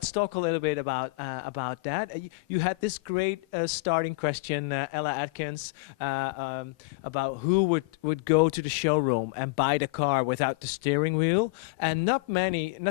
let's talk a little bit about that. You had this great starting question, Ella Atkins, about who would go to the showroom and buy the car without the steering wheel, and not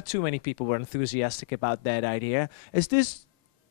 too many people were enthusiastic about that idea. Is this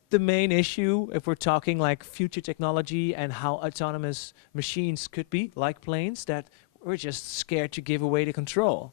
the main issue if we're talking like future technology and how autonomous machines could be, like planes, that we're just scared to give away the control?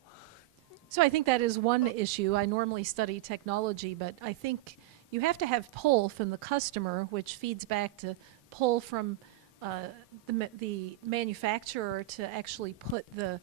So I think that is one issue. I normally study technology, but I think you have to have pull from the customer, which feeds back to pull from the manufacturer to actually put the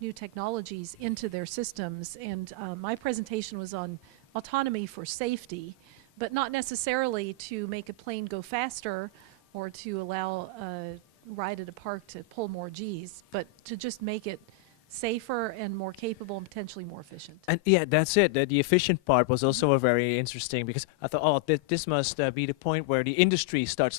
new technologies into their systems. And my presentation was on autonomy for safety, but not necessarily to make a plane go faster or to allow a ride at a park to pull more Gs, but to just make it safer and more capable and potentially more efficient. And yeah, that's it. The efficient part was also a very interesting, because I thought, oh, this must be the point where the industry starts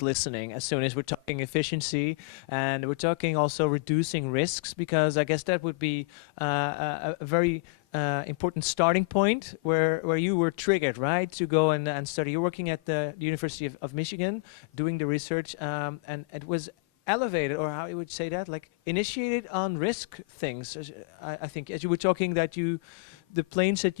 listening as soon as we're talking efficiency, and we're talking also reducing risks, because I guess that would be a very important starting point where you were triggered, right, to go and study. You're working at the University of Michigan doing the research, and it was elevated, or how you would say that, like initiated on risk things. I think as you were talking that the planes that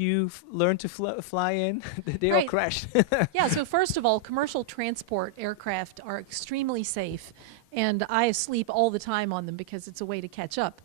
you've learned to fly in, they all crashed. Yeah, so first of all, commercial transport aircraft are extremely safe, and I sleep all the time on them because it's a way to catch up.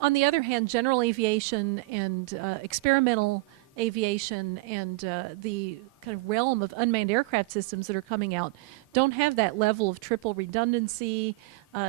On the other hand, general aviation and experimental aviation and the kind of realm of unmanned aircraft systems that are coming out don't have that level of triple redundancy,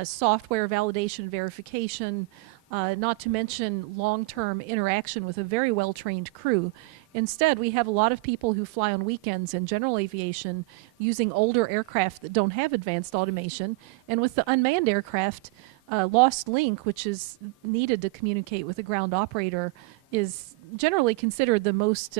software validation verification, not to mention long-term interaction with a very well-trained crew. Instead, we have a lot of people who fly on weekends in general aviation using older aircraft that don't have advanced automation, and with the unmanned aircraft, lost link, which is needed to communicate with the ground operator, is generally considered the most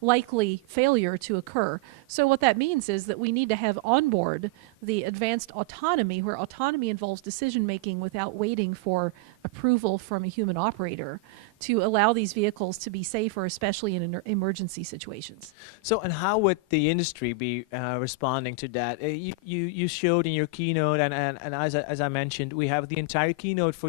likely failure to occur. So what that means is that we need to have on board the advanced autonomy, where autonomy involves decision making without waiting for approval from a human operator, to allow these vehicles to be safer, especially in emergency situations. So, and how would the industry be responding to that? You showed in your keynote, and as I mentioned, we have the entire keynote for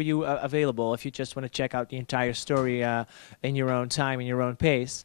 you available if you just want to check out the entire story in your own time, in your own pace.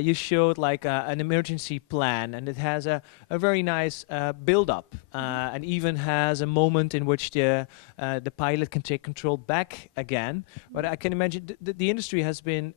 You showed like an emergency plan, and it has a very nice build-up, and even has a moment in which the pilot can take control back again. But I can imagine the industry has been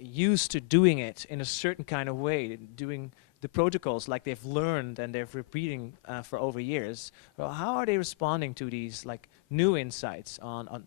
used to doing it in a certain kind of way, doing the protocols like they've learned and they're repeating for over years. Well, how are they responding to these like new insights on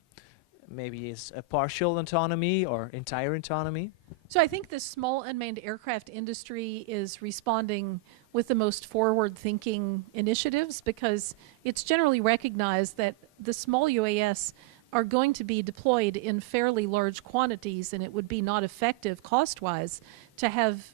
maybe is a partial autonomy or entire autonomy? So I think the small unmanned aircraft industry is responding with the most forward-thinking initiatives, because it's generally recognized that the small UAS are going to be deployed in fairly large quantities, and it would be not effective cost-wise to have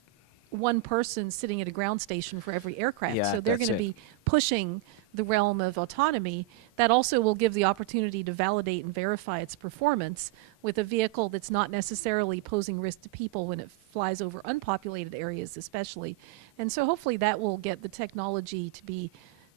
one person sitting at a ground station for every aircraft. Yeah, so they're going to be pushing the realm of autonomy. That also will give the opportunity to validate and verify its performance with a vehicle that's not necessarily posing risk to people when it flies over unpopulated areas especially. And so hopefully that will get the technology to be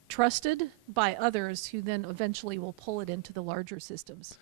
trusted by others who then eventually will pull it into the larger systems.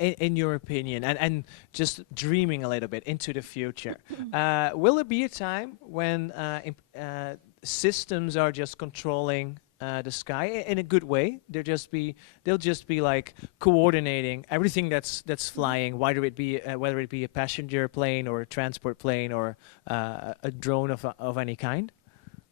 In your opinion, and just dreaming a little bit into the future, will there be a time when systems are just controlling the sky in a good way? They'll just be like coordinating everything that's flying, whether it be a passenger plane or a transport plane or a drone of any kind?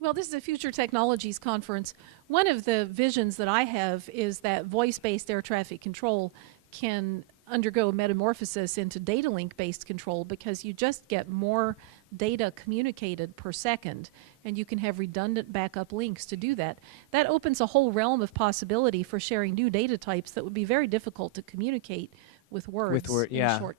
Well, this is a Future Technologies conference. One of the visions that I have is that voice-based air traffic control can undergo metamorphosis into data link-based control, because you just get more data communicated per second, and you can have redundant backup links to do that. That opens a whole realm of possibility for sharing new data types that would be very difficult to communicate with words in a short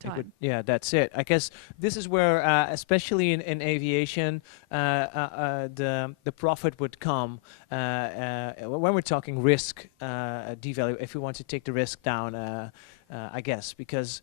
time. Yeah, that's it. I guess this is where, especially in aviation, the profit would come when we're talking risk devalue. If we want to take the risk down, I guess, because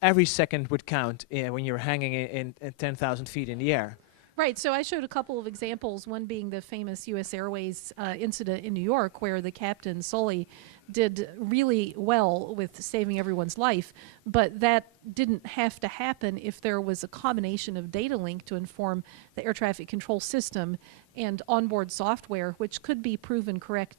every second would count when you're hanging in 10,000 feet in the air. Right, so I showed a couple of examples, one being the famous U.S. Airways incident in New York, where the captain, Sully, did really well with saving everyone's life, but that didn't have to happen if there was a combination of data link to inform the air traffic control system and onboard software, which could be proven correct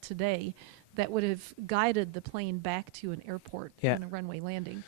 today, that would have guided the plane back to an airport on a runway landing.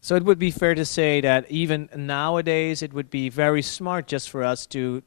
So it would be fair to say that even nowadays it would be very smart just for us to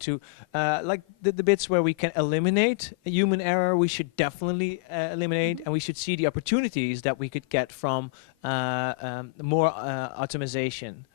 like the bits where we can eliminate human error, we should definitely eliminate, and we should see the opportunities that we could get from more automation.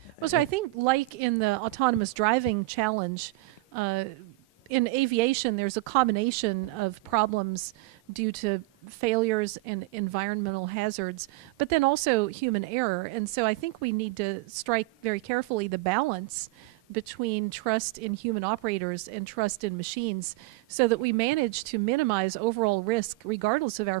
Well, so I think like in the autonomous driving challenge, in aviation there's a combination of problems due to failures and environmental hazards, but then also human error. And so I think we need to strike very carefully the balance between trust in human operators and trust in machines so that we manage to minimize overall risk regardless of our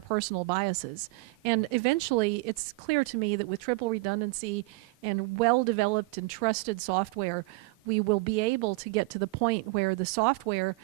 personal biases. And eventually it's clear to me that with triple redundancy and well-developed and trusted software, we will be able to get to the point where the software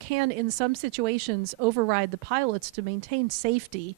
can, in some situations, override the pilots to maintain safety.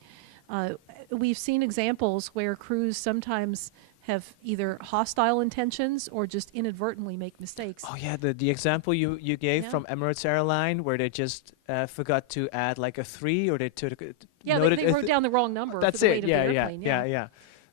We've seen examples where crews sometimes have either hostile intentions or just inadvertently make mistakes. Oh yeah, the example you gave from Emirates Airline, where they just forgot to add like a 3, or they took they wrote down the wrong number. That's for the it. weight of the airplane.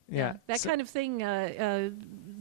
Yeah. That So kind of thing.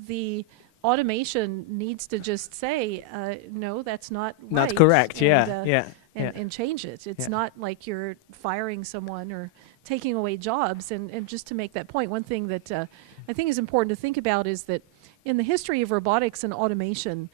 The automation needs to just say, no, that's not right. not correct. And, and change it. It's not like you're firing someone or taking away jobs. And just to make that point, one thing that I think is important to think about is that in the history of robotics and automation,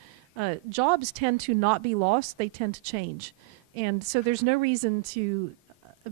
jobs tend to not be lost, they tend to change. And so there's no reason to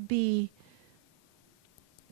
be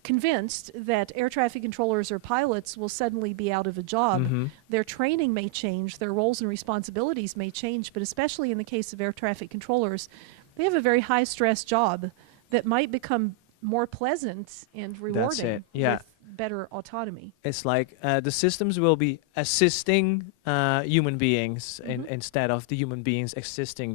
convinced that air traffic controllers or pilots will suddenly be out of a job. Their training may change, their roles and responsibilities may change, but especially in the case of air traffic controllers, they have a very high stress job that might become more pleasant and rewarding with better autonomy. It's like the systems will be assisting human beings instead of the human beings assisting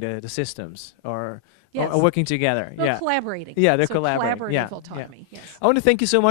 the systems, or working together. Well, collaborating. Yeah, they're so collaborating. Collaborative autonomy. Yes. I want to thank you so much